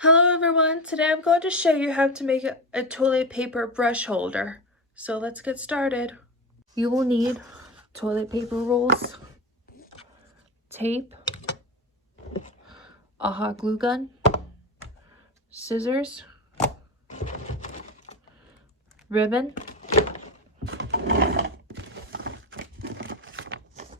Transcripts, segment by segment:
Hello everyone, today I'm going to show you how to make a toilet paper brush holder. So let's get started. You will need toilet paper rolls, tape, a hot glue gun, scissors, ribbon,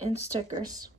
and stickers.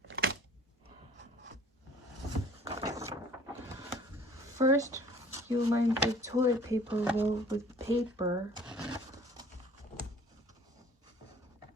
First, you line the toilet paper roll with paper.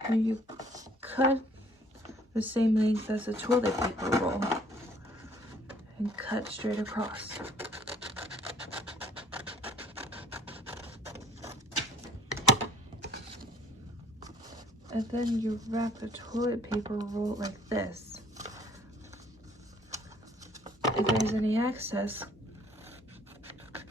And you cut the same length as the toilet paper roll and cut straight across. And then you wrap the toilet paper roll like this. If there's any excess,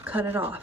cut it off.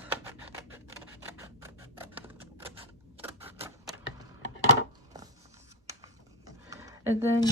And then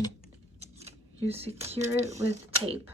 you secure it with tape.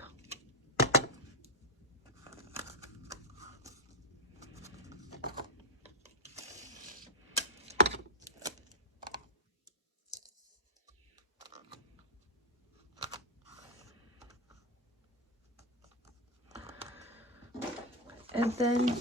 And then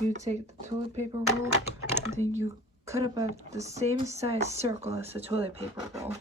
you take the toilet paper roll and then you cut about the same size circle as the toilet paper roll.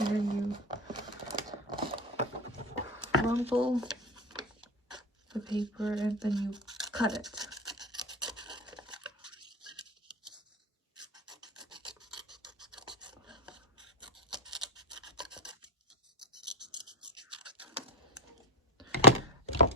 And then you crumple the paper and then you cut it.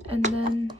And then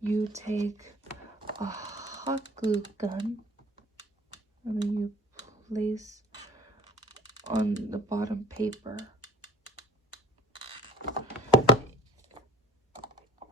you take a hot glue gun and then you place on the bottom paper.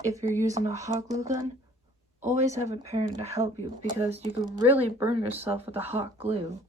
If you're using a hot glue gun, always have a parent to help you because you could really burn yourself with the hot glue.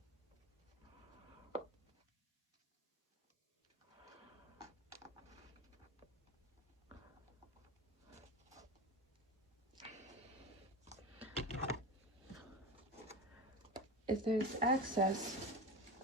If there's excess,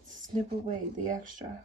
snip away the extra.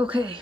Okay,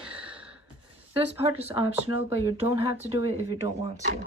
this part is optional, but you don't have to do it if you don't want to.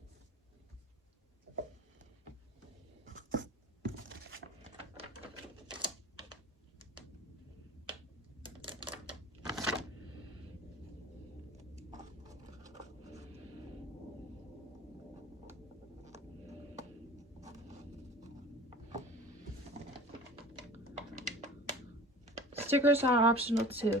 Stickers are optional too.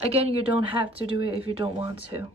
Again, you don't have to do it if you don't want to.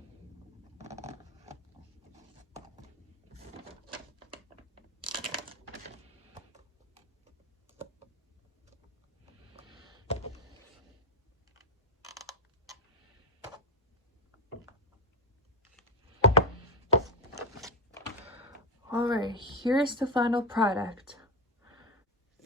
Alright, here's the final product.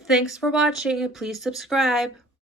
Thanks for watching and please subscribe.